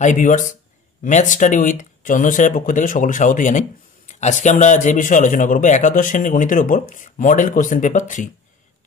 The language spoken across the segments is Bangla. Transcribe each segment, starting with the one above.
High viewers, math study with Chandan স্যারের পক্ষ থেকে সকলকে স্বাগত জানাই। আজকে আমরা যে বিষয়ে আলোচনা করব একাদশ শ্রেণীর গণিতের উপর মডেল কোশ্চেন পেপার 3।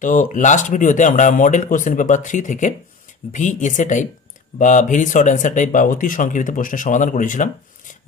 তো লাস্ট ভিডিওতে আমরা মডেল কোশ্চেন পেপার 3 থেকে ভিএসএ টাইপ বা ভেরি শর্ট অ্যান্সার টাইপ বা অতি সংক্ষিপ্ত প্রশ্নের সমাধান করেছিলাম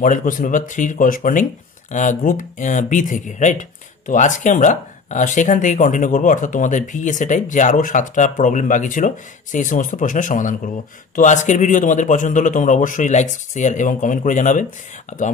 model question paper 3 corresponding group B থেকে, রাইট। তো আজকে আমরা সেখান থেকে কন্টিনিউ করবো, অর্থাৎ তোমাদের ভিএসএ টাইপ যে আরও 7টা প্রবলেম বাকি ছিল সেই সমস্ত প্রশ্নের সমাধান করব। তো আজকের ভিডিও তোমাদের পছন্দ হলে তোমরা অবশ্যই লাইক, শেয়ার এবং কমেন্ট করে জানাবে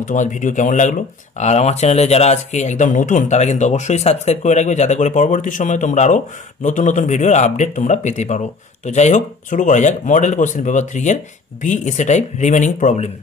তোমার ভিডিও কেমন লাগলো। আর আমার চ্যানেলে যারা আজকে একদম নতুন তারা কিন্তু অবশ্যই সাবস্ক্রাইব করে রাখবে, যাতে করে পরবর্তী সময়ে তোমরা আরও নতুন নতুন ভিডিওর আপডেট তোমরা পেতে পারো। তো যাই হোক, শুরু করা যাক মডেল কোশ্চেন পেপার 3 এর VSA type remaining problem.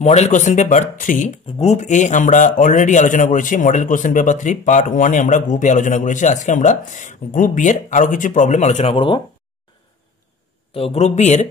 Model question paper 3 group এ আমরা অলরেডি আলোচনা করেছি। মডেল কোশ্চেন পেপার 3 পার্ট 1-এ আমরা গ্রুপ এ আলোচনা করেছি। আজকে আমরা গ্রুপ বি এর আরও কিছু প্রবলেম আলোচনা করব। তো গ্রুপ বি এর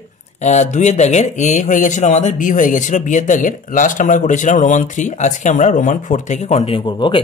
2-এর দাগের এ হয়ে গেছিল, আমাদের বি হয়ে গেছিল। বি এর দাগের লাস্ট আমরা করেছিলাম রোমান 3, আজকে আমরা রোমান 4 থেকে কন্টিনিউ করব। ওকে,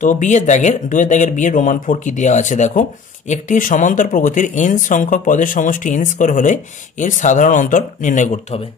তো বি এর দাগের 2-এর দাগের বি এর রোমান 4 কি দেওয়া আছে দেখো। একটি সমান্তর প্রগতির n সংখ্যক পদের সমষ্টি n স্কয়ার হলে এর সাধারণ অন্তর নির্ণয় করতে হবে।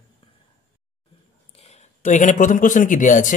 তো এখানে প্রথম কোশ্চেন কি দেওয়া আছে,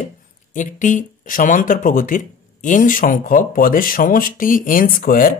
একটি সমান্তর প্রগতির n সংখ্যক পদের সমষ্টি n স্কোয়ার,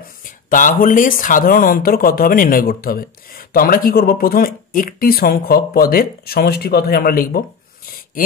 তাহলে সাধারণ অন্তর কত হবে নির্ণয় করতে হবে। তো আমরা কি করব, প্রথম একটি সংখ্যক পদের সমষ্টি কত হয় আমরা লিখব।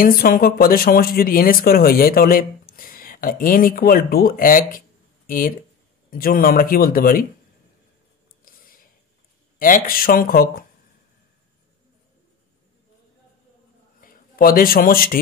n সংখ্যক পদের সমষ্টি যদি n স্কোয়ার হয়ে যায়, তাহলে n ইকুয়াল টু 1 এর জন্য আমরা কি বলতে পারি, এক সংখ্যক পদের সমষ্টি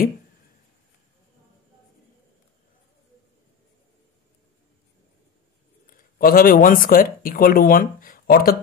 কত হবে 1 স্কোয়ার ইকুয়াল টু 1, অর্থাৎ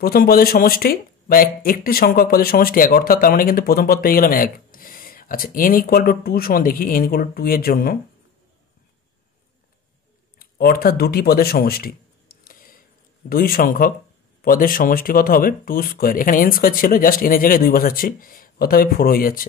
প্রথম পদের সমষ্টি বা একটি সংখ্যক পদের সমষ্টি 1, অর্থাৎ তার মানে কিন্তু প্রথম পদ পেয়ে গেলাম 1। আচ্ছা, n ইকুয়াল টু 2 সমান দেখি, n ইকুয়াল টু 2 এর জন্য অর্থাৎ দুটি পদের সমষ্টি, দুই সংখ্যক পদের সমষ্টি কত হবে 2 স্কোয়ার। এখানে n স্কোয়ার ছিল, জাস্ট n এর জায়গায় 2 বসাচ্ছি, কত হবে 4 হয়ে যাচ্ছে।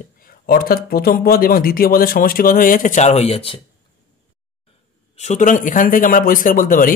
অর্থাৎ প্রথম পদ এবং দ্বিতীয় পদের সমষ্টি কত হয়ে যাচ্ছে 4 হয়ে যাচ্ছে। সুতরাং এখান থেকে আমরা পরিষ্কার বলতে পারি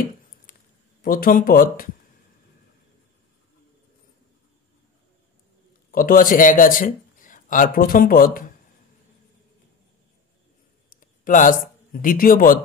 প্রথম পদ কত আছে 1 আছে, আর প্রথম পদ প্লাস দ্বিতীয় পদ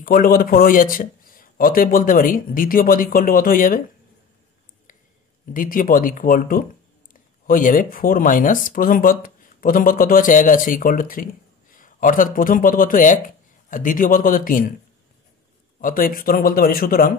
ইকুয়াল টু কত 4 হয়ে যাচ্ছে। অতএব বলতে পারি দ্বিতীয় পদ ইকুয়াল টু কত হয়ে যাবে, দ্বিতীয় পদ ইকুয়াল টু হয়ে যাবে 4 মাইনাস প্রথম পদ। প্রথম পদ কত আছে 1 আছে, ইকুয়াল টু 3, অর্থাৎ প্রথম পদ কত 1 আর দ্বিতীয় পদ কত 3। অতএব সুতরাং বলতে পারি, সুতরাং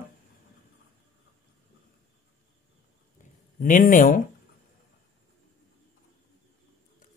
নির্ণেয়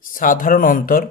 সাধারণ অন্তর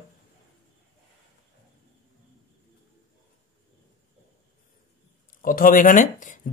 কত হবে, এখানে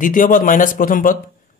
দ্বিতীয় পদ মাইনাস প্রথম পদ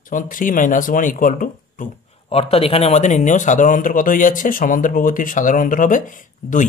সমান 3 মাইনাস 1 ইকুয়াল টু 2, অর্থাৎ এখানে আমাদের নির্ণেয় সাধারণ অন্তর কত হয়ে যাচ্ছে, সমান্তর প্রগতির সাধারণ অন্তর হবে 2।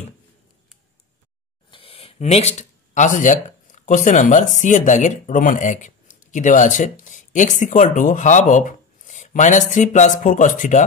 নেক্সট আসা যাক কোশ্চেন নাম্বার সি এর দাগের রোমান 1 কি দেওয়া আছে, x equal to half of -3 plus 4 cos theta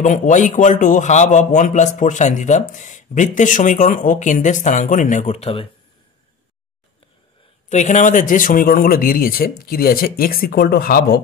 এবং y equal to half of 1 plus 4 sine theta বৃত্তের সমীকরণ ও কেন্দ্রের স্থানাঙ্ক নির্ণয় করতে হবে। তো এখানে আমাদের যে সমীকরণগুলো দিয়ে দিয়েছে, কি দিয়েছে, x equal to half of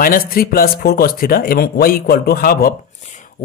-3 plus 4 cos theta এবং y equal to half of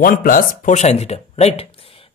1 plus 4 sine theta, right.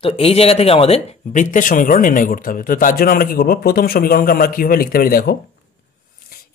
তো এই জায়গা থেকে আমাদের বৃত্তের সমীকরণ নির্ণয় করতে হবে। তো তার জন্য আমরা কি করব, প্রথম সমীকরণকে আমরা কিভাবে লিখতে পারি দেখো,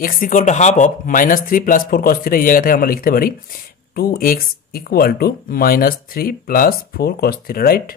x equal to half of -3 plus 4 cos theta, এই জায়গা থেকে আমরা লিখতে পারি 2x equal to -3 plus 4 cos theta, right.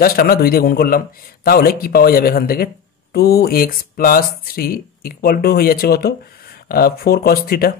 Just আমরা 2 দিয়ে গুণ করলাম, তাহলে কি পাওয়া যাবে এখান থেকে, 2x প্লাস 3 ইকুয়াল টু হয়ে যাচ্ছে কত 4 কস থিটা,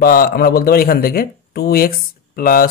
বা আমরা বলতে পারি এখান থেকে 2x plus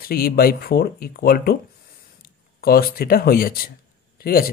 3/4 equal to cos theta হয়ে যাচ্ছে, ঠিক আছে।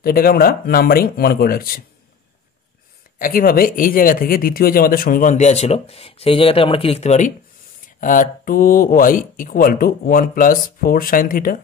তো এটাকে আমরা নাম্বারিং 1 করে রাখছি। একইভাবে এই জায়গা থেকে দ্বিতীয় যে আমাদের সমীকরণ দেওয়া ছিল, সেই জায়গাতে আমরা কি লিখতে পারি, 2y equal to 1 plus 4 sine theta,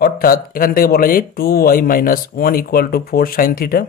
অর্থাৎ এখান থেকে বলা যায় 2y minus 1 equal to 4 sine theta.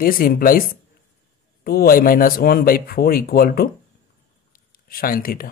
This implies 2y minus 1/4 equal to sine theta.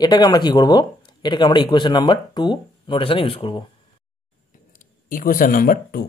এটাকে আমরা কি করব, এটাকে আমরা ইকুয়েশন নাম্বার 2 নোটেশন ইউজ করব। ইকুয়েশন নাম্বার 2,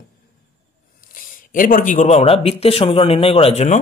এরপর কি করব, আমরা বৃত্তের সমীকরণ নির্ণয় করার জন্য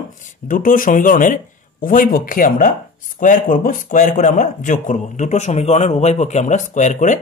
দুটো সমীকরণের উভয় পক্ষে আমরা স্কোয়ার করব, স্কোয়ার করে আমরা যোগ করব। দুটো সমীকরণের উভয় পক্ষে আমরা স্কোয়ার করে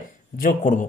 যোগ করব।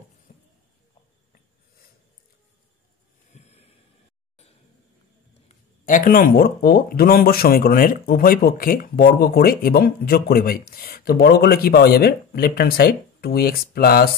এক নম্বর ও 2 নম্বর সমীকরণের উভয় পক্ষে বর্গ করে এবং যোগ করে পাই। তো বর্গ করলে কি পাওয়া যাবে, left hand side 2x plus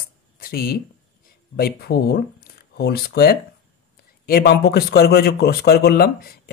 3/4 whole square, এর বাম পক্ষে স্কোয়ার করে স্কোয়ার করলাম,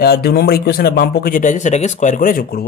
আর 2 নম্বর ইকুয়েশনের বাম পক্ষে যেটা আছে সেটাকে স্কোয়ার করে যোগ করব।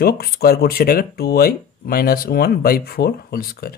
যোগ স্কোয়ার করছি এটাকে 2y - 1/4 হোল স্কোয়ার।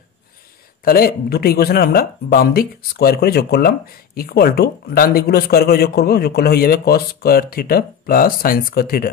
তাহলে দুটো ইকুয়েশনে আমরা বাম দিক স্কোয়ার করে যোগ করলাম, ইকুয়াল টু ডান দিকগুলো স্কোয়ার করে যোগ করব। যোগ করলে হয়ে যাবে cos square theta plus sine square theta.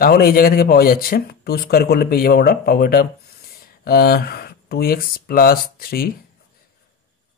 তাহলে এই জায়গা থেকে পাওয়া যাচ্ছে 2 স্কোয়ার করলে পেয়ে যাবো, আমরা পাবো এটা 2x plus 3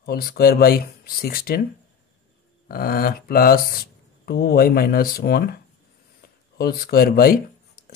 whole square by 16 plus 2y - 1 whole square by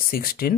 16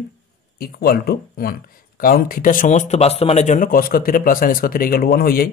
equal to 1। কারণ থিটার সমস্ত বাস্তব মানের জন্য cos square theta plus sin square theta equal to 1 হয়ে যায়।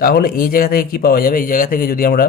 তাহলে এই জায়গা থেকে কি পাওয়া যাবে, এই জায়গা থেকে যদি আমরা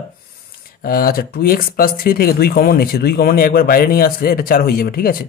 আচ্ছা 2x প্লাস 3 থেকে 2 কমন নিচ্ছি, 2 কমন নিয়ে একবার বাইরে নিয়ে আসলে এটা 4 হয়ে যাবে, ঠিক আছে।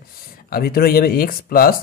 আর ভিতরে হয়ে যাবে x প্লাস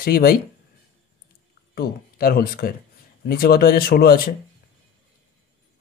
3/2 তার হোল স্কোয়ার। নিচে কত আছে, 16 আছে।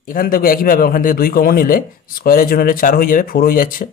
এখান থেকে একইভাবে ওখান থেকে 2 কমন নিলে স্কোয়ারের জন্য এটা 4 হয়ে যাবে, 4 হয়ে যাচ্ছে।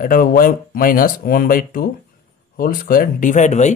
এটা হবে y - 1/2 whole square divide by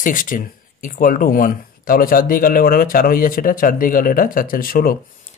16 equal to 1। তাহলে 4 দিয়ে কাটলে ওটা হবে 4 হয়ে যাচ্ছে, এটা 4 দিয়ে কাটলে এটা 4 4 16।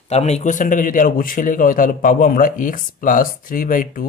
তার মানে ইকুয়েশনটাকে যদি আরও গুছিয়ে লেখা হয় তাহলে পাবো আমরা x plus 3/2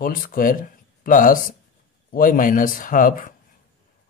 whole square plus y - half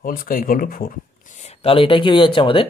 whole square equal to 4। তাহলে এটা কি হয়ে যাচ্ছে আমাদের,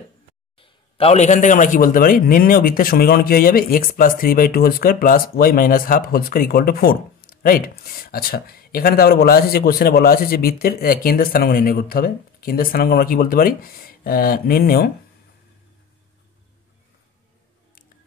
তাহলে এখান থেকে আমরা কি বলতে পারি, নির্ণেয় বৃত্তের সমীকরণ কি হয়ে যাবে, x plus 3/2 whole square plus y - half whole square equal to 4, right. আচ্ছা, এখানে তাহলে বলা আছে যে কোশ্চেনে বলা আছে যে বৃত্তের কেন্দ্রের স্থানাঙ্ক নির্ণয় করতে হবে। কেন্দ্রের স্থানাঙ্ক আমরা কি বলতে পারি, নির্ণেয়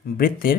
বৃত্তের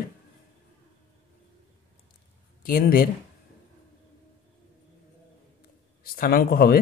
কেন্দ্রের স্থানাঙ্ক হবে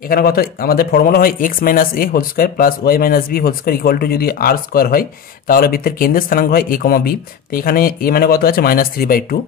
এখানে কত, আমাদের ফর্মুলা হয় x - a whole square plus y - b whole square equal to যদি r স্কোয়ার হয় তাহলে বৃত্তের কেন্দ্রের স্থানাঙ্ক হয় a, b। তো এখানে a মানে কত আছে -3/2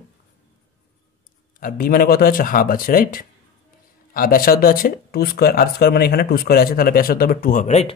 আর b মানে কত আছে হাফ আছে, রাইট। আর ব্যাসার্ধ আছে 2 স্কোয়ার, r স্কোয়ার মানে এখানে 2 স্কোয়ার আছে, তাহলে ব্যাসার্ধ হবে 2 হবে, রাইট।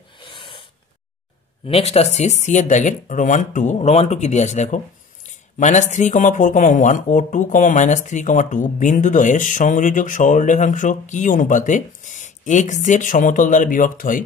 নেক্সট আসছি সি এর দাগের রোমান 2। রোমান 2 কি দিয়ে আছে দেখো, -3,4,1 ও 2, -3,2 বিন্দুদ্বয়ের সংযোজক সরলরেখাংশ কি অনুপাতে xz সমতল দ্বারা বিভক্ত হয়।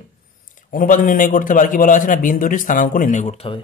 অনুপাত নির্ণয় করতে হবে, আর কি বলা আছে না বিন্দুটির স্থানাঙ্ক নির্ণয় করতে হবে।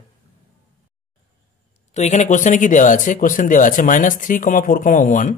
তো এখানে কোশ্চেনে কি দেওয়া আছে, কোশ্চেন দেওয়া আছে -3,4,1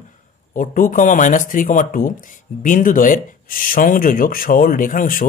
ও 2, -3,2 বিন্দুদ্বয়ের সংযোজক সরল রেখাংশ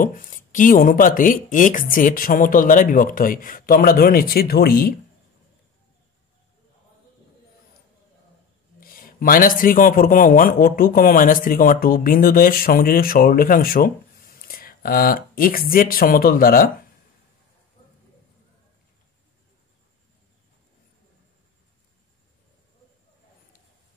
কি অনুপাতে xz সমতল দ্বারা বিভক্ত হয়। তো আমরা ধরে নিচ্ছি, ধরি -3,4,1 ও 2, -3,2 বিন্দুদ্বয়ের সংযোজক সরলরেখাংশ xz সমতল দ্বারা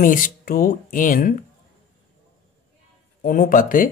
m/n অনুপাতে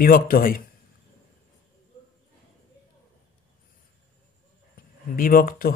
বিভক্ত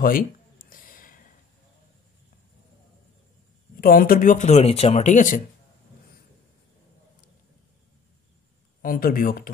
হয়। এটা অন্তর্বিভক্ত ধরে নিচ্ছি আমরা, ঠিক আছে, অন্তর্বিভক্ত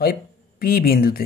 হয় পি বিন্দুতে,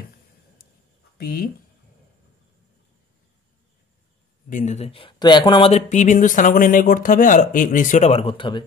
তো এখন আমাদের পি বিন্দুর স্থানাঙ্ক নির্ণয় করতে হবে আর এই রেশিওটা বার করতে হবে।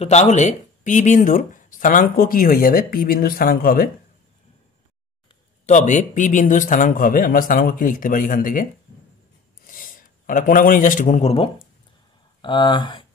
তো তাহলে পি বিন্দুর স্থানাঙ্ক কি হয়ে যাবে, পি বিন্দুর স্থানাঙ্ক হবে, আমরা স্থানাঙ্ক কি লিখতে পারি, এখান থেকে আমরা কোনাকুনি জাস্ট গুণ করবো।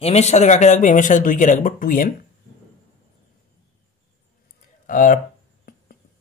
এম এর সাথে কাকে রাখবো, এম এর সাথে 2কে রাখবো, 2m R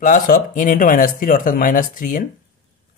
plus of n × -3 অর্থাৎ -3n।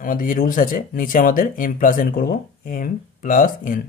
আমাদের যে রুলস আছে নিচে আমাদের m + n করবো, m + n।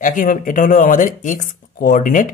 একইভাবে এটা হলো আমাদের x কোঅর্ডিনেট,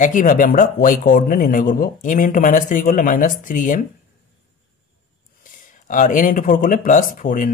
একইভাবে আমরা y কোঅর্ডিনেট নির্ণয় করবো। m × -3 করলে -3m আর n × 4 করলে +4n।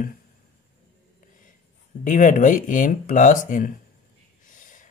Divide by M plus N.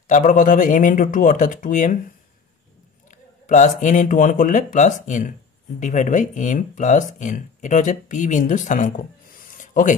তারপর কত হবে এম ইন্টু টু অর্থাৎ 2m প্লাস এন ইন্টু 1 করলে plus N divide by M plus N. এটা হচ্ছে পি বিন্দুর স্থানাঙ্ক। ওকে,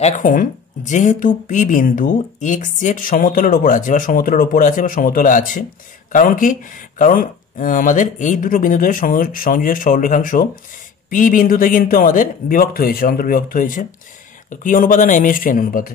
এখন যেহেতু পি বিন্দু এক্স জেড সমতলের ওপর আছে বা সমতলের ওপর আছে বা সমতলে আছে, কারণ কি, কারণ আমাদের এই দুটো বিন্দুদের সংযোজক সরলরেখাংশ পি বিন্দুতে কিন্তু আমাদের বিভক্ত হয়েছে, অন্তর্বিভক্ত হয়েছে কি অনুপাতে না এম/n অনুপাতে।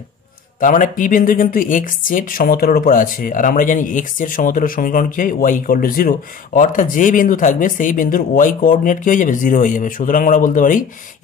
তার মানে পি বিন্দু কিন্তু এক্স জেড সমতলের উপর আছে, আর আমরা জানি এক্স জেড সমতলের সমীকরণ কি হয়, ওয়াই ইকুয়াল টু 0, অর্থাৎ যে বিন্দু থাকবে সেই বিন্দুর ওয়াই কোঅর্ডিনেট কি হয়ে যাবে, 0 হয়ে যাবে। সুতরাং আমরা বলতে পারি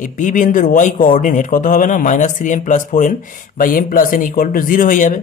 এই পি বিন্দুর ওয়াই কোঅর্ডিনেট কত হবে না -3m + 4n by m + n equal to 0 হয়ে যাবে।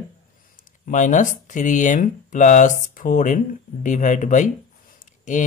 -3m + 4n divide by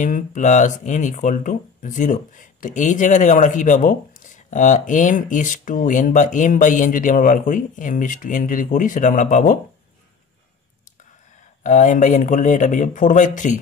m + n equal to 0। তো এই জায়গা থেকে আমরা কি পাবো, m/n বা m/n যদি আমরা বার করি, m/n যদি করি সেটা আমরা পাবো m/n করলে এটা পেয়ে যাবে 4/3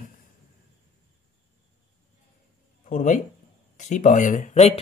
পাওয়া যাবে, রাইট।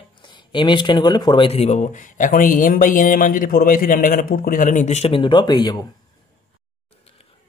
m/n করলে 4/3 পাবো। এখন এই m/n এর মান যদি 4/3 আমরা এখানে পুট করি তাহলে নির্দিষ্ট বিন্দুটাও পেয়ে যাব।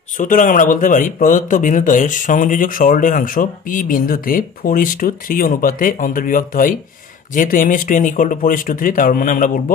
সুতরাং আমরা বলতে পারি প্রদত্ত বিন্দুদ্বয়ের সংযোজক সরলরেখাংশ পি বিন্দুতে 4:3 অনুপাতে অন্তর্বিভক্ত হয়। যেহেতু m/n ইকুয়াল টু 4:3, তার মানে আমরা বলবো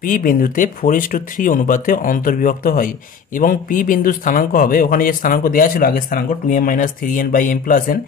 পি বিন্দুতে 4:3 অনুপাতে অন্তর্বিভক্ত হয় এবং পি বিন্দুর স্থানাঙ্ক হবে, ওখানে যে স্থানাঙ্ক দেওয়া ছিল আগের স্থানাঙ্ক 2m - 3n by m + n,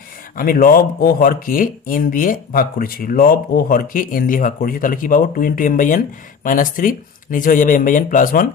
আমি লব ও হরকে n দিয়ে ভাগ করেছি, লব ও হরকে n দিয়ে ভাগ করেছি, তাহলে কি পাবো 2 × m/n - 3, নিচে হয়ে যাবে m/n + 1,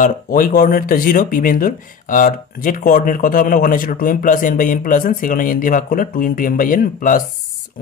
আর ওই কোঅর্ডিনেট তো 0 পি বিন্দুর, আর জেড কোঅর্ডিনেট কত হবে না, ওখানে ছিল 2m + n by m + n, সেখানে n দিয়ে ভাগ করলে 2 × m/n +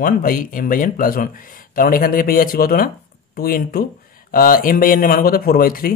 1 বাই m/n + 1। তার মানে এখান থেকে পেয়ে যাচ্ছি কত না 2 × m/n এর মান কত 4/3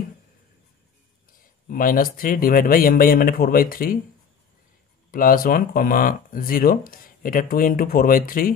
-3 ডিভাইড বাই m/n মানে 4/3 + 1, 0, এটা 2 × 4/3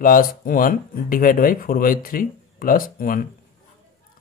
+ 1 ডিভাইড বাই 4/3 + 1।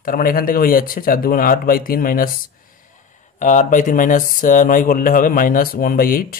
তার মানে এখান থেকে হয়ে যাচ্ছে 4 × 2 = 8/3 8/3 -9 করলে হবে -1/8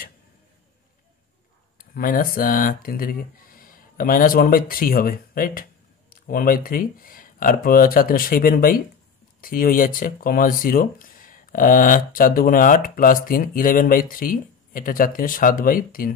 3 থেকে -1/3 হবে, রাইট, 1/3, আর 4 × 7/3 হয়ে যাচ্ছে, 0, 4 × 2 = 8 + 3 11/3, এটা 4 × 7/3।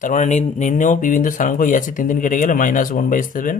তার মানে নির্ণেয় পি বিন্দুর স্থানাঙ্ক হয়ে যাচ্ছে 3 কেটে গেলে -1/7,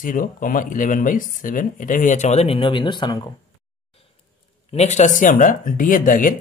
0, 11/7, এটাই হয়ে যাচ্ছে আমাদের নির্ণেয় বিন্দুর স্থানাঙ্ক। নেক্সট আসছি আমরা ডি এর দাগের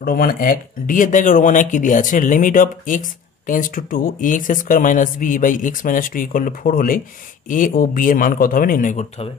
রোমান 1। ডি এর দাগের রোমান 1 কি দিয়ে আছে, limit of x tends to 2 ax² - b by x - 2 = 4 হলে a ও b এর মান কত হবে নির্ণয় করতে হবে।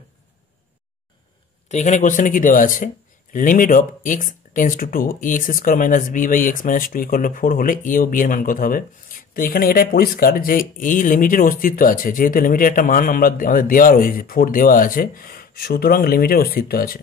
তো এখানে কোশ্চেনে কি দেওয়া আছে, limit of x tends to 2 ax² - b by x - 2 = 4 হলে a ও b এর মান কত হবে। তো এখানে এটাই পরিষ্কার যে এই লিমিটের অস্তিত্ব আছে, যেহেতু লিমিটের একটা মান আমাদের দেওয়া রয়েছে 4 দেওয়া আছে, সুতরাং লিমিটের অস্তিত্ব আছে।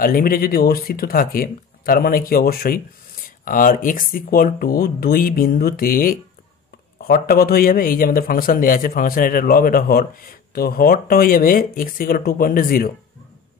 আর লিমিটে যদি অস্তিত্ব থাকে তার মানে কি অবশ্যই, আর x = 2 বিন্দুতে হরটা কত হয়ে যাবে, এই যে আমাদের ফাংশন দেওয়া আছে, ফাংশন এটা লব এটা হর, তো হরটা হয়ে যাবে x = 2.0,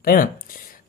তাই না।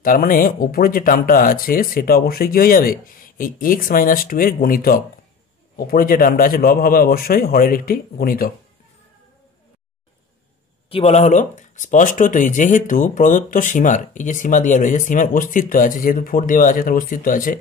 তার মানে উপরে যে টার্মটা আছে সেটা অবশ্যই কি হয়ে যাবে, এই x - 2 এর গুণিতক, উপরে যে টার্মটা আছে লব হবে অবশ্যই হরের একটি গুণিতক। কি বলা হলো, স্পষ্টতই যেহেতু প্রদত্ত সীমার, এই যে সীমা দেওয়া রয়েছে সীমার অস্তিত্ব আছে, যেহেতু 4 দেওয়া আছে তার অস্তিত্ব আছে,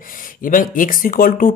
এবং x =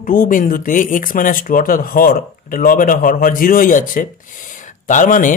2 বিন্দুতে x - 2 অর্থাৎ হর, এটা লব এটা হর 0 হয়ে যাচ্ছে, তার মানে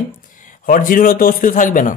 হর 0 হলে তো অস্তিত্ব থাকবে না,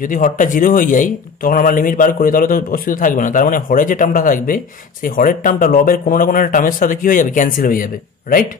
যদি হরটা 0 হয়ে যায় তখন আমরা লিমিট বার করি তাহলে তো অস্তিত্ব থাকবে না, তার মানে হরের যে টার্মটা থাকবে সেই হরের টার্মটা লবের কোনো না কোনো একটা টার্মের সাথে কি হয়ে যাবে, ক্যান্সেল হয়ে যাবে, রাইট,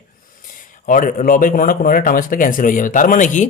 আর লবের কোনো না কোনো একটা টার্মের সাথে ক্যান্সেল হয়ে যাবে। তার মানে কি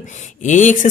ax²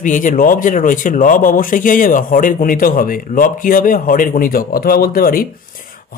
- b, এই যে লব যেটা রয়েছে লব অবশ্যই কি হয়ে যাবে, হরের গুণিতক হবে, লব কি হবে, হরের গুণিতক, অথবা বলতে পারি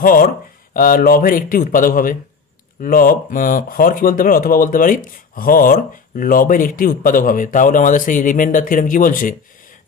হর লবের একটি উৎপাদক হবে, লব হর কি বলতে পারি, অথবা বলতে পারি হর লবের একটি উৎপাদক হবে। তাহলে আমাদের সেই রিমাইন্ডার থিওরেম কি বলছে,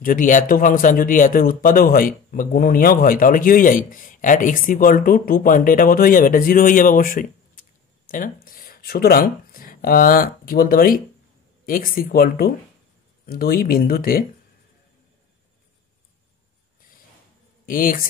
যদি এত ফাংশন যদি এত উৎপাদক হয় বা গুণনীয়ক হয় তাহলে কি হয়ে যায়, অ্যাট x = 2 পয়েন্টে এটা কত হয়ে যাবে, এটা 0 হয়ে যাবে অবশ্যই, তাই না। সুতরাং কি বলতে পারি, x = 2 বিন্দুতে ax²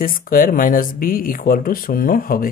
- b = 0 হবে,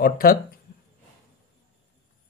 অর্থাৎ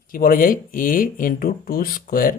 কি বলা যায়, a × 2²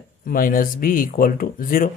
- b = 0।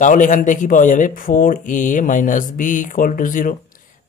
তাহলে এখান থেকে কী পাওয়া যাবে 4a minus B equal to 0,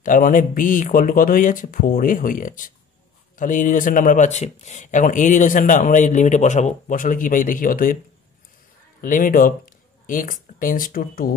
তার মানে বি ইকুয়াল টু কত হয়ে যাচ্ছে 4a হয়ে যাচ্ছে। তাহলে এই রিলেশনটা আমরা পাচ্ছি। এখন এই রিলেশনটা আমরা এই লিমিটে বসালে কী পাই দেখি। অতএব limit of x tends to 2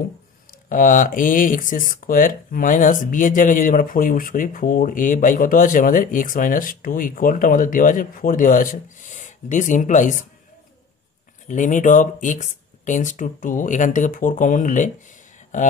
a x square minus b এর জায়গায় যদি আমরা 4 ইউজ করি 4a বাই কত আছে আমাদের এক্স মাইনাস 2 ইকুয়ালটা আমাদের দেওয়া আছে 4 দেওয়া আছে। This implies limit of x tends to 2, এখান থেকে 4 কমন নিলে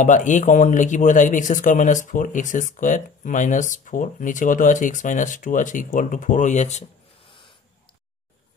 বা এ কমন নিলে কী পড়ে থাকবে x square minus 4, x square minus 4, নিচে কত আছে এক্স মাইনাস 2 আছে ইকুয়াল টু 4 হয়ে যাচ্ছে।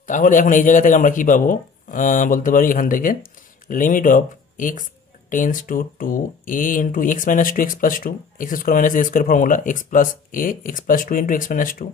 তাহলে এখন এই জায়গা থেকে আমরা কী পাবো বলতে পারি এখান থেকে limit of x tends to 2 a into x minus 2 x plus 2, x square minus a square formula x plus a x plus 2 into x minus 2,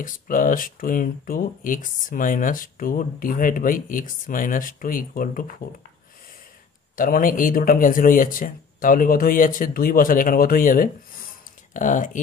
x plus 2 into x minus 2 divide by x minus 2 equal to 4। তার মানে এই দুটো টার্ম ক্যান্সেল হয়ে যাচ্ছে। তাহলে কত হয়ে যাচ্ছে 2 বসালে এখানে কত হয়ে যাবে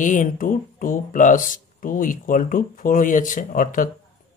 a into 2 plus 2 equal to 4 হয়ে যাচ্ছে, অর্থাৎ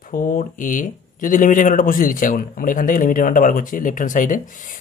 4a যদি লিমিটের ভ্যালুটা বসিয়ে দিচ্ছি এখন আমরা এখান থেকে লিমিটের ভ্যালুটা বার করছি লেফট হ্যান্ড সাইডে,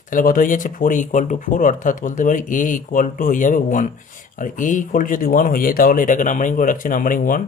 তাহলে কত হয়ে যাচ্ছে 4a ইকুয়াল টু 4, অর্থাৎ বলতে পারি a ইকুয়াল টু হয়ে যাবে 1। আর a ইকুয়াল যদি 1 হয়ে যায় তাহলে এটাকে নাম্বারিং করে রাখছি নাম্বারিং 1,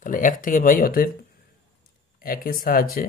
তাহলে 1 থেকে পাই। অতএব 1-এর সাহায্যে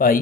পাই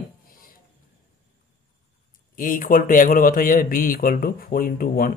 a ইকুয়াল টু 1 হলে কত হয়ে যাবে b ইকুয়াল টু 4 ইন্টু 1,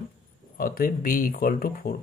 অতএব b ইকুয়াল টু 4।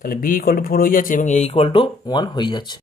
তাহলে b ইকুয়াল টু 4 হয়ে যাচ্ছে এবং a ইকুয়াল টু 1 হয়ে যাচ্ছে।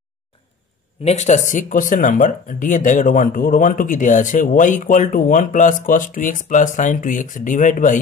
নেক্সট আসছি কোশ্চেন নাম্বার ডি এর দাগে রোমান 2 কি দেওয়া আছে y equal to 1 plus cos 2x plus sine 2x divide by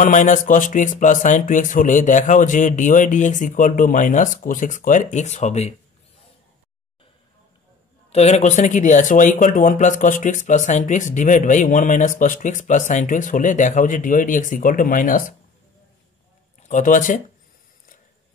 1 minus cos 2x plus sine 2x হলে দেখাও যে dy dx equal to minus cos x square x হবে। তো এখানে কোশ্চেনে কি দেওয়া আছে y equal to 1 plus cos 2x plus sine 2x divide by 1 minus cos 2x plus sine 2x হলে দেখাও যে dy dx equal to minus কত আছে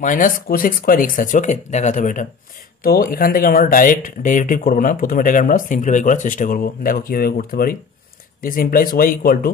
minus cos x square x আছে। ওকে, দেখাতে হবে এটা। তো এখান থেকে আমরা ডাইরেক্ট ডেরিভেটিভ করবো না, প্রথমে এটাকে আমরা সিম্পলিফাই করার চেষ্টা করবো। দেখো কীভাবে করতে পারি। This implies y equal to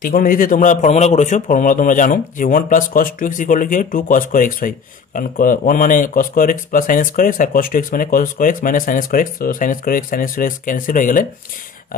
ত্রিকোণমিতিতে তোমরা ফর্মুলা করেছো, ফর্মুলা তোমরা জানো যে 1 plus cos 2x equal to কি হয় 2 কস স্কোয়ার x হয়, কারণ 1 মানে cos square x plus sine square x আর কস 2x মানে cos square x minus sine square x, তো sine square x sine square x cancel হয়ে গেলে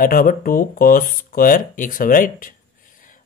এটা হবে 2 কস স্কোয়ার x হবে, রাইট।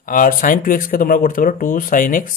আর সাইন 2x কে তোমরা করতে পারো 2 সাইন x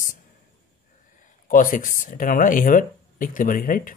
কস x, এটাকে আমরা এইভাবে লিখতে পারি, রাইট।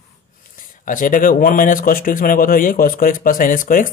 আচ্ছা, এটাকে 1 মাইনাস কস 2x মানে কত হয়ে যায় cos square x plus sine square x,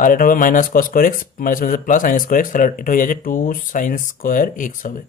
আর এটা হবে minus cos square x minus plus sine square x, তাহলে এটা হয়ে যাচ্ছে 2 সাইন স্কোয়ার x হবে,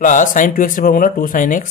প্লাস সাইন 2x এর ফর্মুলা 2 সাইন x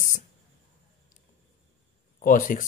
কস x।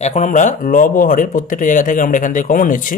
এখন আমরা লব ও হরের প্রত্যেকটা জায়গা থেকে আমরা এখান থেকে কমন নিচ্ছি,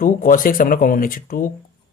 2 কস x আমরা কমন নিচ্ছি, 2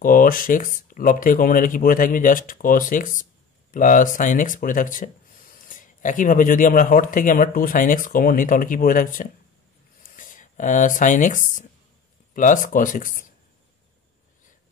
কস x লব থেকে কমন নিলে কি পড়ে থাকবে জাস্ট কস x প্লাস সাইন x পড়ে থাকছে। একইভাবে যদি আমরা হর থেকে আমরা 2 সাইন x কমন নিই তাহলে কি পড়ে থাকছে sine x plus cos x,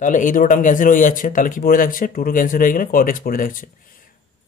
তাহলে এই দুটো টার্ম ক্যান্সেল হয়ে যাচ্ছে, তাহলে কি পড়ে থাকছে 2 ক্যান্সেল হয়ে গেলে কট x পড়ে থাকছে,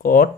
কট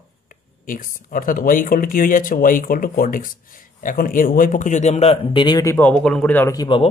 x, অর্থাৎ y ইকুয়াল টু কি হয়ে যাচ্ছে y equal to cot x। এখন এর উভয় পক্ষে যদি আমরা ডেরিভেটিভ বা অবকলন করি তাহলে কি পাবো,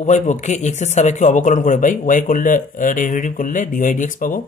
উভয় পক্ষে x এর সাপেক্ষে অবকলন করে পাই y করলে ডেরিভেটিভ করলে dy dx পাবো,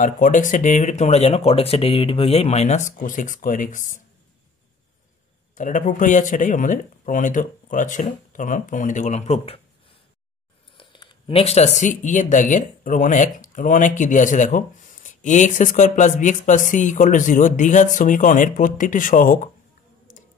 আর কট x এর ডেরিভেটিভ তোমরা জানো কট x এর ডেরিভেটিভ হয়ে যায় minus cos x square x, তাহলে এটা প্রুফড হয়ে যাচ্ছে, এটাই আমাদের প্রমাণিত করার ছিল, তো আমরা প্রমাণিত করলাম প্রুফড। নেক্সট আসছি ই এর দাগের রোমান 1 কি দিয়ে আছে দেখো ax square plus bx plus c equal to 0 দ্বিঘাত সমীকরণের প্রত্যেকটি সহগ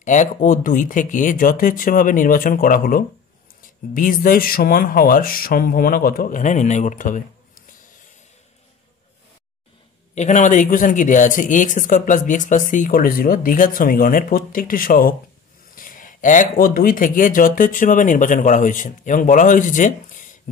1 ও 2 থেকে যথেচ্ছভাবে নির্বাচন করা হলো বীজদ্বয় সমান হওয়ার সম্ভাবনা কত এখানে নির্ণয় করতে হবে। এখানে আমাদের ইকুয়েশন কি দেওয়া আছে ax square plus bx plus c equal to 0 দ্বিঘাত সমীকরণের প্রত্যেকটি সহগ 1 ও 2 থেকে যথেচ্ছভাবে নির্বাচন করা হয়েছে এবং বলা হয়েছে যে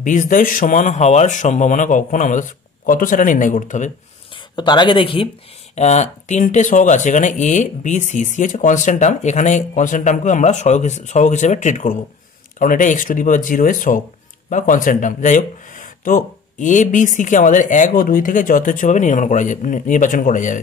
বীজদ্বয় সমান হওয়ার সম্ভাবনা কখন আমাদের কত সেটা নির্ণয় করতে হবে। তো তার আগে দেখি তিনটে সহগ আছে এখানে a b c, c হচ্ছে কনস্ট্যান্ট টার্ম, এখানে কনস্ট্যান্ট টার্মকে আমরা সহগ হিসেবে ট্রিট করব কারণ এটা x টু দি পাওয়ার 0 এর সহগ বা কনস্ট্যান্ট টার্ম, যাই হোক। তো a b c কে আমাদের 1 ও 2 থেকে যথেচ্ছভাবে নির্বাচন করা যাবে।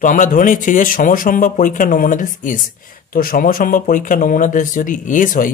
তো আমরা ধরে নিচ্ছি যে সমসম্ভব পরীক্ষার নমুনা দেশ S, তো সমসম্ভব পরীক্ষার নমুনা দেশ যদি S হয়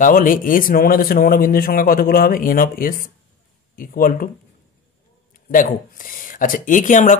তাহলে S নমুনা দেশের নমুনা বিন্দুর সংখ্যা কতগুলো হবে n of S equal to, দেখো আচ্ছা এ কে আমরা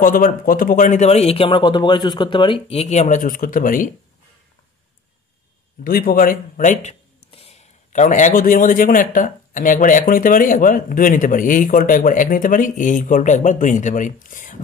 কত প্রকারে নিতে পারি, এ কে আমরা কত প্রকারে চুজ করতে পারি, এ কে আমরা চুজ করতে পারি 2 প্রকারে, রাইট। কারণ 1 ও 2 এর মধ্যে যে কোনো একটা, আমি একবার 1 নিতে পারি, একবার 2 নিতে পারি। এ ইকুয়াল টু একবার 1 নিতে পারি, এ ইকুয়াল টু একবার 2 নিতে পারি।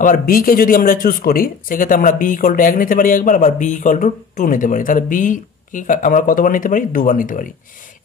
আবার বি কে যদি আমরা চুজ করি সেক্ষেত্রে আমরা বি ইকুয়াল টু 1 নিতে পারি একবার, আবার বি ইকুয়াল টু 2 নিতে পারি। তাহলে বি কে আমরা কতবার নিতে পারি? 2বার নিতে পারি।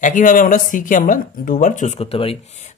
একইভাবে আমরা সি কে আমরা 2বার চুজ করতে পারি।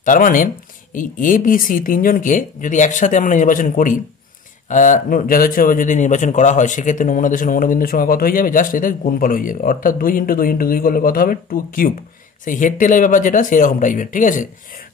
তার মানে এই এ বি সি তিনজনকে যদি একসাথে আমরা নির্বাচন করি, যথাযথভাবে যদি নির্বাচন করা হয়, সেক্ষেত্রে নমুনা দেশে নমুনা বিন্দুর সংখ্যা কত হয়ে যাবে? জাস্ট এদের গুণফল হয়ে যাবে। অর্থাৎ 2 × 2 × 2 করলে কত হবে? 2 কিউব। সেই হেড টেলের ব্যাপার যেটা সেরকম টাইপের, ঠিক আছে।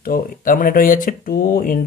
তো তার মানে এটা হয়ে যাচ্ছে 2 ×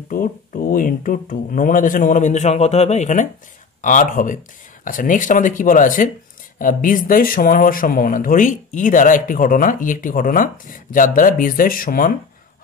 2 × 2। নমুনা দেশে নমুনা বিন্দুর সংখ্যা কত হবে? এখানে 8 হবে। আচ্ছা, নেক্সট আমাদের কি বলা আছে? বীজদ্বয় সমান হওয়ার সম্ভাবনা। ধরি ই দ্বারা একটি ঘটনা, একটি ঘটনা যার দ্বারা বীজদ্বয় সমান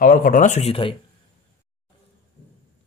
হওয়ার ঘটনা সূচিত হয়।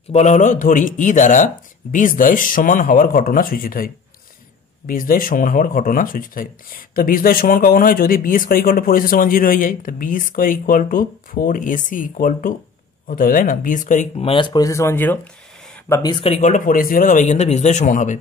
কি বলা হলো? ধরি ই দ্বারা বীজদ্বয় সমান হওয়ার ঘটনা সূচিত হয়। বীজদ্বয় সমান হওয়ার ঘটনা সূচিত হয়। তো বীজদ্বয় সমান কখন হয়? যদি B square equal to 4ac সমান 0 হয়ে যায়। তো B square equal to 4ac equal to হতে হবে, তাই না? বি স্কোয়ার মাইনাস 4ac সমান 0 বা B square equal to 4ac হলে তবে কিন্তু বীজদ্বয় সমান হবে।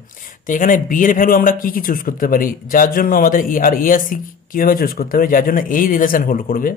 তো এখানে বি এর ভ্যালু আমরা কি কি চুজ করতে পারি, যার জন্য আমাদের ই আর এ আর সি কীভাবে চুজ করতে পারি, যার জন্য এই রিলেশন হোল্ড করবে।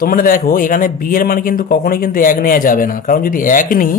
তোমরা দেখো এখানে বি এর মান কিন্তু কখনোই কিন্তু 1 নেওয়া যাবে না, কারণ যদি 1 নিই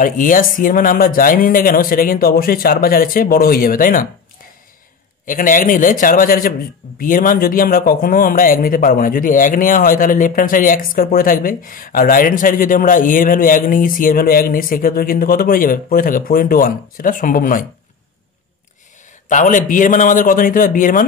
আর এ আর সি এর মান আমরা যাই নিই না কেন সেটা কিন্তু অবশ্যই 4 বা 4 এর চেয়ে বড় হয়ে যাবে, তাই না? এখানে 1 নিলে 4 বা 4 এর চেয়ে বি এর মান যদি আমরা কখনো 1 নিতে পারবো না। যদি 1 নেওয়া হয় তাহলে লেফট হ্যান্ড সাইডে 1 স্কোয়ার পড়ে থাকবে, আর রাইট হ্যান্ড সাইডে যদি আমরা এ এর ভ্যালু 1 নিই, সি এর ভ্যালু 1 নিই, সেক্ষেত্রে কিন্তু কত পড়ে যাবে? পড়ে থাকে 4 × 1। সেটা সম্ভব নয়। তাহলে বি এর মান আমাদের কত নিতে হবে? বি এর মান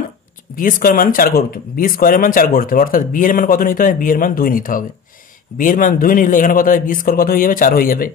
বি স্কোয়ার মান 4 করতে, বি স্কোয়ারের মান 4 করতে হবে। অর্থাৎ বি এর মান কত নিতে হবে? বি এর মান 2 নিতে হবে। বি এর মান 2 নিলে এখানে কত হবে? বি স্কোয়ার কত হয়ে যাবে? 4 হয়ে যাবে।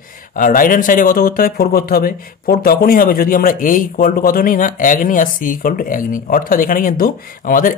আর রাইট হ্যান্ড সাইডে কত করতে হবে? 4 করতে হবে। 4 তখনই হবে যদি আমরা এ ইকুয়াল টু কত নিই না 1 নিই, আর সি ইকুয়াল টু 1 নিই। অর্থাৎ এখানে কিন্তু আমাদের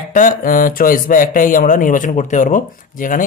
একটা চয়েস বা একটাই আমরা নির্বাচন করতে পারবো, যেখানে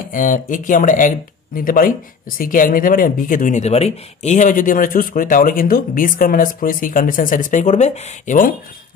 এ কে আমরা 1 নিতে পারি, সি কে 1 নিতে পারি, বি কে 2 নিতে পারি। এইভাবে যদি আমরা চুজ করি তাহলে কিন্তু B square minus 4ac condition satisfy করবে এবং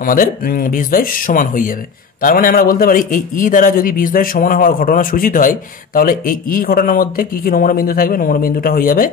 আমাদের বীজদ্বয় সমান হয়ে যাবে। তার মানে আমরা বলতে পারি এই ই দ্বারা যদি বীজদ্বয় সমান হওয়ার ঘটনা সূচিত হয়, তাহলে এই ই ঘটনার মধ্যে কি কি নমুনা বিন্দু থাকবে? নমুনা বিন্দুটা হয়ে যাবে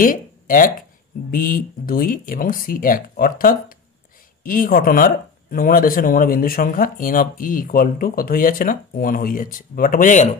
a1, b2 এবং c1। অর্থাৎ ই ঘটনার নমুনা দেশে নমুনা বিন্দুর সংখ্যা N of E equal two কত হয়ে যাচ্ছে না? 1 হয়ে যাচ্ছে। ব্যাপারটা বোঝা গেল?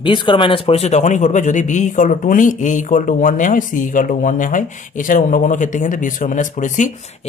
বি স্কোয়ার মাইনাস 4ac তখনই ঘটবে যদি বি ইকুয়াল টু 2 নিই, এ ইকুয়াল টু 1 নেওয়া হয়, সি ইকুয়াল টু 1 নেওয়া হয়। এছাড়া অন্য কোনো ক্ষেত্রে কিন্তু বি স্কোয়ার মাইনাস 4ac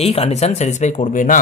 এই কন্ডিশন স্যাটিসফাই করবে না।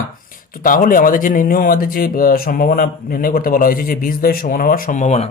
তো তাহলে আমাদের যে আমাদের যে সম্ভাবনা নির্ণয় করতে বলা হয়েছে যে বীজদ্বয় সমান হওয়ার সম্ভাবনা,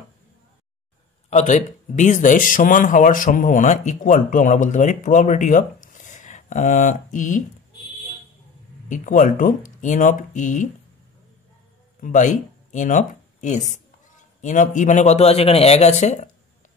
অতএব বীজদ্বয় সমান হওয়ার সম্ভাবনা ইকুয়াল টু আমরা বলতে পারি probability of E equal to n of E by n of S. N of E মানে কত আছে? এখানে 1 আছে,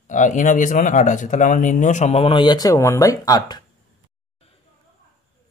আর এন অফ এস মানে 8 আছে। তাহলে আমার নির্ণয় সম্ভাবনা হয়ে যাচ্ছে 1/8।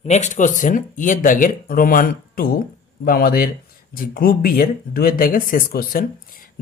নেক্সট কোশ্চেন, ই এর দাগের রোমান 2 বা আমাদের যে গ্রুপ বি এর 2 এর দাগের শেষ কোশ্চেন।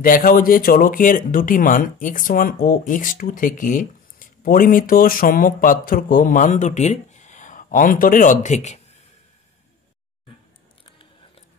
দেখাও যে চলকের দুটি মান x1 ও x2 থেকে পরিমিত সম্মুখ পার্থক্য মান দুটির অন্তরের অর্ধেক।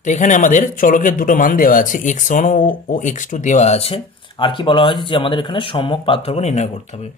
তো এখানে আমাদের চলকের দুটো মান দেওয়া আছে, x1 ও x2 দেওয়া আছে। আর কি বলা হয়েছে যে আমাদের এখানে সম্মুখ পার্থক্য নির্ণয় করতে হবে।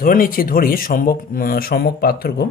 ধরি সম্মুখ পার্থক্য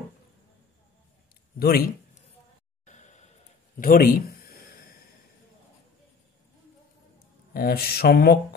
সম্মুখ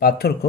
পার্থক্য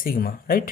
সিগমা, রাইট?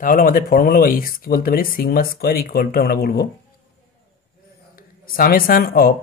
তাহলে আমাদের ফর্মুলা ওয়াইজ কি বলতে পারি? সিগমা স্কোয়ার ইকুয়াল টু আমরা বলবো summation of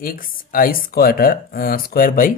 x i square by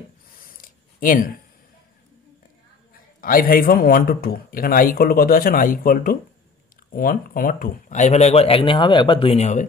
n, i vary from 1 to 2। এখানে আই ইকুয়াল টু কত আছে না? I equal to 1, 2। I value একবার 1 নেওয়া হবে, একবার 2 নেওয়া হবে।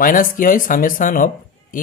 মাইনাস কি হয়? Summation of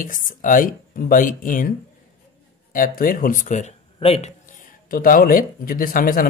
x i by n এত এর হোল স্কোয়ার, রাইট? তো তাহলে যদি সামেশান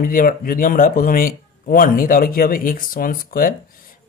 যদি আমরা প্রথমে 1 নিই তাহলে কি হবে? x1 স্কোয়ার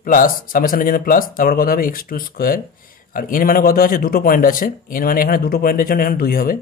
প্লাস সামেশানের জন্য প্লাস, তারপর কত হবে? x2 square. আর এন মানে কত আছে? দুটো পয়েন্ট আছে, এন মানে এখানে দুটো পয়েন্টের জন্য এখানে 2 হবে।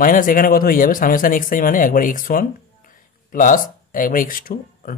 মাইনাস এখানে কত হয়ে যাবে? সামেশান এক্স আই মানে একবার x1 প্লাস একবার x2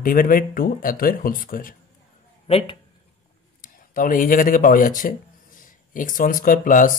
ডিভাইড বাই 2 এত এর হোল স্কোয়ার, রাইট? তাহলে এই জায়গা থেকে পাওয়া যাচ্ছে x1 square plus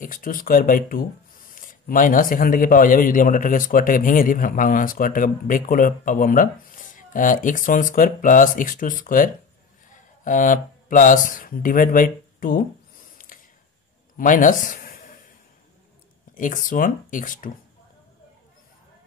x2 square by 2 minus এখান থেকে পাওয়া যাবে, যদি আমরা এটাকে স্কোয়ারটাকে ভেঙে দিই, স্কোয়ারটাকে ব্রেক করে পাবো আমরা x1 square plus x2 square plus divide by 2 minus x1 x2,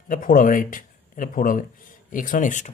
এটা 4 হবে, রাইট? এটা 4 হবে, x1 x2।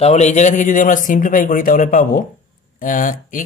তাহলে এই জায়গা থেকে যদি আমরা সিম্পলিফাই করি তাহলে পাবো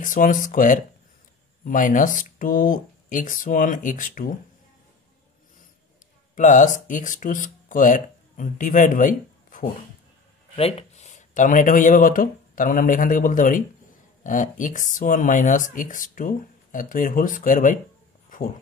x1 square minus 2x1 x2 plus x2 square divide by 4, right? তার মানে এটা হয়ে যাবে কত? তার মানে আমরা এখান থেকে বলতে পারি x1 মাইনাস x2 এত এর হোল স্কোয়ার বাই 4।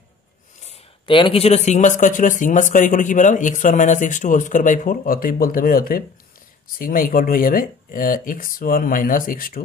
তো এখানে কি ছিল? সিগমা স্কোয়ার ছিল। সিগমা স্কোয়ার ইকুয়াল কি পেলাম? x1 minus x2 whole square by 4। অতএব বলতে পারি, অতএব সিগমা ইকুয়াল হয়ে যাবে x1 মাইনাস x2।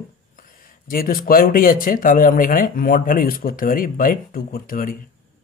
যেহেতু স্কোয়ার উঠে যাচ্ছে তাহলে আমরা এখানে মড ভ্যালু ইউজ করতে পারি, বাই 2 করতে পারি,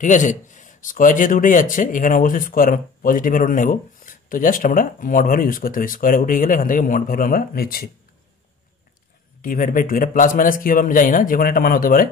ঠিক আছে? স্কোয়ার যেহেতু উঠে যাচ্ছে এখানে অবশ্যই স্কোয়ার পজিটিভ ভ্যালু নেব, তো জাস্ট আমরা মড ভ্যালু ইউজ করতে পারি। স্কোয়ারে উঠে গেলে এখান থেকে মড ভ্যালু আমরা নিচ্ছি, ডিভাইড বাই 2। এটা প্লাস মাইনাস কী হবে আমি জানি না, যে কোনো একটা মান হতে পারে,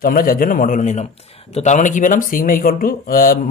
তো আমরা যার জন্য মড ভ্যালু নিলাম। তো তার মানে কি পেলাম? Sigma equal to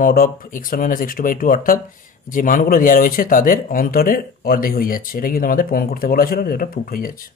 mod of x1 minus x2 by 2, অর্থাৎ যে মানগুলো দেওয়া রয়েছে তাদের অন্তরের অর্ধেক হয়ে যাচ্ছে। এটা কিন্তু আমাদের প্রমাণ করতে বলা ছিল, যেটা প্রুফ হয়ে যাচ্ছে।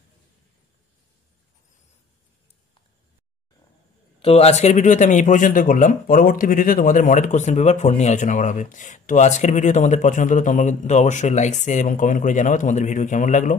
তো আজকের ভিডিওতে আমি এই পর্যন্ত করলাম। পরবর্তী ভিডিওতে তোমাদের মডেল কোশ্চেন পেপার 4 নিয়ে আলোচনা করা হবে। তো আজকের ভিডিও তোমাদের পছন্দ হলে তোমরা কিন্তু অবশ্যই লাইক, শেয়ার এবং কমেন্ট করে জানাবে তোমাদের ভিডিও কেমন লাগলো।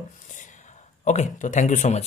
ওকে, তো থ্যাংক ইউ সো মাচ।